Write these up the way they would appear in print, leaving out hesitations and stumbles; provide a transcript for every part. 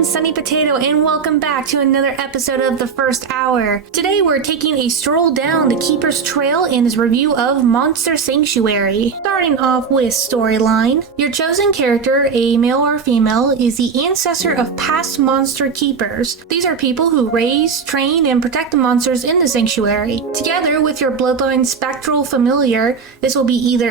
I'm Sunny Potato and welcome back to another episode of The First Hour. Today we're taking a stroll down the Keeper's Trail in his review of Monster Sanctuary. Starting off with storyline. Your chosen character, a male or female, is the ancestor of past monster keepers. These are people who raise, train, and protect the monsters in the sanctuary. Together with your bloodline spectral familiar, this will be either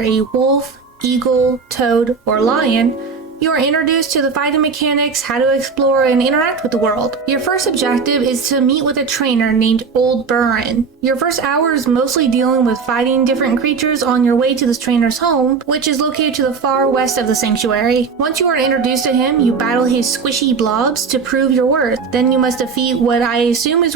a wolf, eagle, toad, or lion. You are introduced to the fighting mechanics, how to explore and interact with the world. Your first objective is to meet with a trainer named Old Burren. Your first hour is mostly dealing with fighting different creatures on your way to this trainer's home, which is located to the far west of the sanctuary. Once you are introduced to him, you battle his squishy blobs to prove your worth. Then you must defeat what I assume is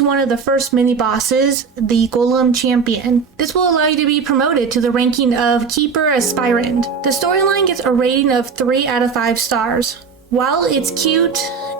one of the first mini-bosses, the Golem Champion. This will allow you to be promoted to the ranking of Keeper Aspirant. The storyline gets a rating of 3 out of 5 stars. While it's cute,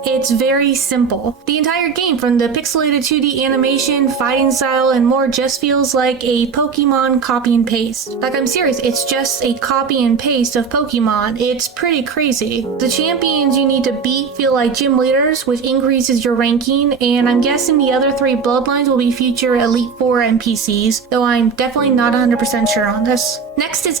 it's very simple. The entire game, from the pixelated 2D animation, fighting style, and more, just feels like a Pokemon copy and paste. Like, I'm serious, it's just a copy and paste of Pokemon. It's pretty crazy. The champions you need to beat feel like gym leaders, which increases your ranking, and I'm guessing the other 3 bloodlines will be future Elite Four NPCs, though I'm definitely not 100% sure on this. Next is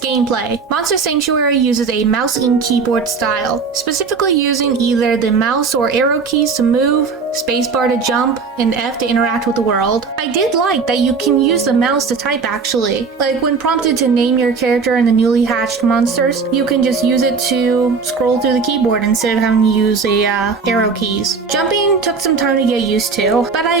gameplay. Monster Sanctuary uses a mouse and keyboard style, specifically using either the mouse or arrow keys to move, spacebar to jump, and F to interact with the world. I did like that you can use the mouse to type actually. Like when prompted to name your character and the newly hatched monsters, you can just use it to scroll through the keyboard instead of having to use arrow keys. Jumping took some time to get used to, but I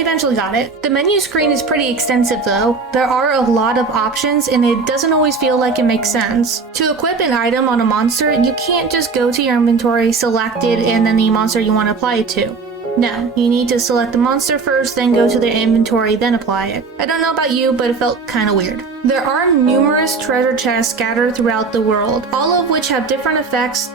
eventually got it. The menu screen is pretty extensive though. There are a lot of options and it doesn't always feel like it makes sense. To equip an item on a monster, you can't just go to your inventory, select it, and then the monster you want to apply it to. No, you need to select the monster first, then go to their inventory, then apply it. I don't know about you, but it felt kinda weird. There are numerous treasure chests scattered throughout the world, all of which have different effects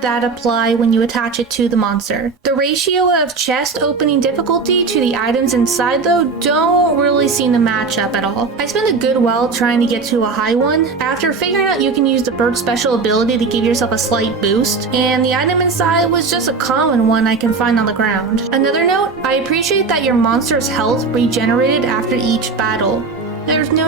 that apply when you attach it to the monster. The ratio of chest opening difficulty to the items inside though don't really seem to match up at all. I spent a good while trying to get to a high one, after figuring out you can use the bird special ability to give yourself a slight boost, and the item inside was just a common one I can find on the ground. Another note, I appreciate that your monster's health regenerated after each battle. There's no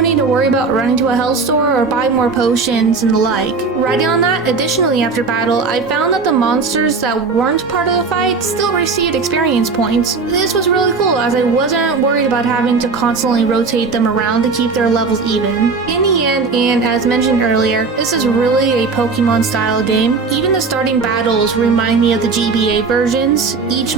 need to worry about running to a health store or buy more potions and the like. Riding on that, additionally after battle, I found that the monsters that weren't part of the fight still received experience points. This was really cool as I wasn't worried about having to constantly rotate them around to keep their levels even. In the end, and as mentioned earlier, this is really a Pokemon style game. Even the starting battles remind me of the GBA versions, each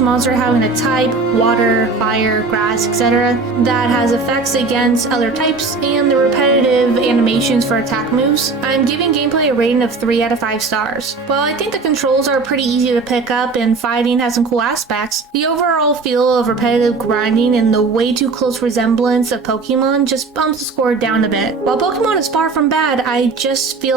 monster having a type, water, fire, grass, etc. that has effects against other types and the repetitive animations for attack moves. I'm giving gameplay a rating of 3 out of 5 stars. While I think the controls are pretty easy to pick up and fighting has some cool aspects, the overall feel of repetitive grinding and the way too close resemblance of Pokemon just bumps the score down a bit. While Pokemon is far from bad, I just feel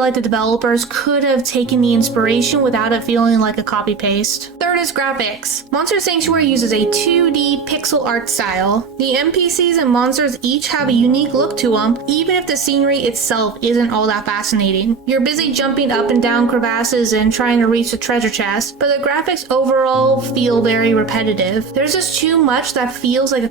like the developers could have taken the inspiration without it feeling like a copy-paste. Third is graphics. Monster Sanctuary uses a 2D pixel art style. The NPCs and monsters each have a unique look to them, even if the scenery itself isn't all that fascinating. You're busy jumping up and down crevasses and trying to reach the treasure chest, but the graphics overall feel very repetitive. There's just too much that feels like a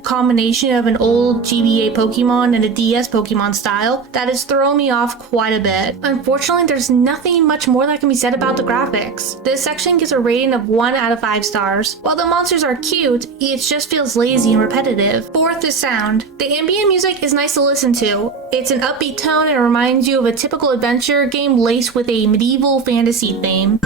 combination of an old GBA Pokemon and a DS Pokemon style that has thrown me off quite a bit. Unfortunately, there's nothing much more that can be said about the graphics. This section gets a rating of 1 out of 5 stars. While the monsters are cute, it just feels lazy and repetitive. Fourth is sound. The ambient music is nice to listen to. It's an upbeat tone and reminds you of a typical adventure game laced with a medieval fantasy theme.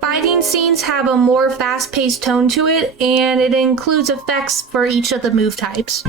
Fighting scenes have a more fast-paced tone to it, and it includes effects for each of the move types.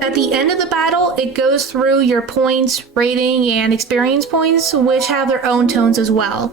At the end of the battle, it goes through your points, rating, and experience points, which have their own tones as well.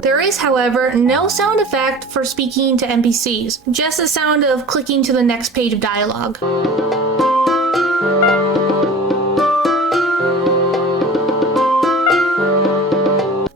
There is, however, no sound effect for speaking to NPCs, just the sound of clicking to the next page of dialogue.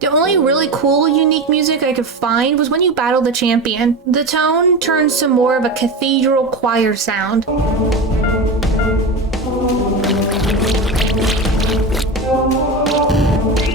The only really cool, unique music I could could find was when you battle the champion. The tone turns to more of a cathedral choir sound.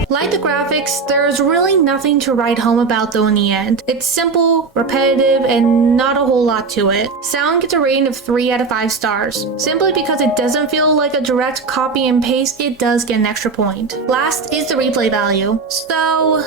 Like the graphics, there's really nothing to write home about though in the end. It's simple, repetitive, and not a whole lot to it. Sound gets a rating of 3 out of 5 stars. Simply because it doesn't feel like a direct copy and paste, it does get an extra point. Last is the replay value. So,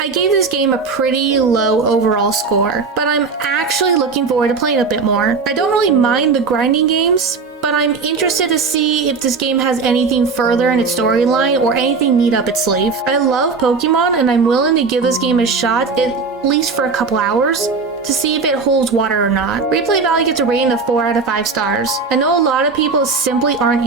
I gave this game a pretty low overall score, but I'm actually looking forward to playing a bit more. I don't really mind the grinding games, but I'm interested to see if this game has anything further in its storyline or anything neat up its sleeve. I love Pokemon and I'm willing to give this game a shot at least for a couple hours to see if it holds water or not. Replay value gets a rating of 4 out of 5 stars. I know a lot of people simply aren't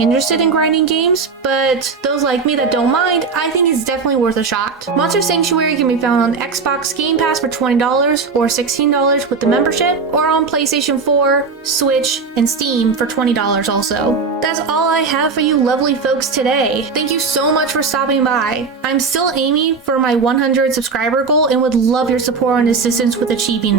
interested in grinding games, but those like me that don't mind, I think it's definitely worth a shot. Monster Sanctuary can be found on Xbox Game Pass for $20 or $16 with the membership, or on PlayStation 4, Switch, and Steam for $20 also. That's all I have for you lovely folks today. Thank you so much for stopping by. I'm still aiming for my 100 subscriber goal and would love your support and assistance with achieving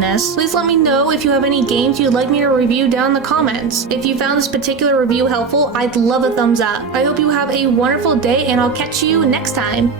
this. Please let me know if you have any games you'd like me to review down in the comments. If you found this particular review helpful, I'd love a thumbs up. I hope you have a wonderful day and I'll catch you next time.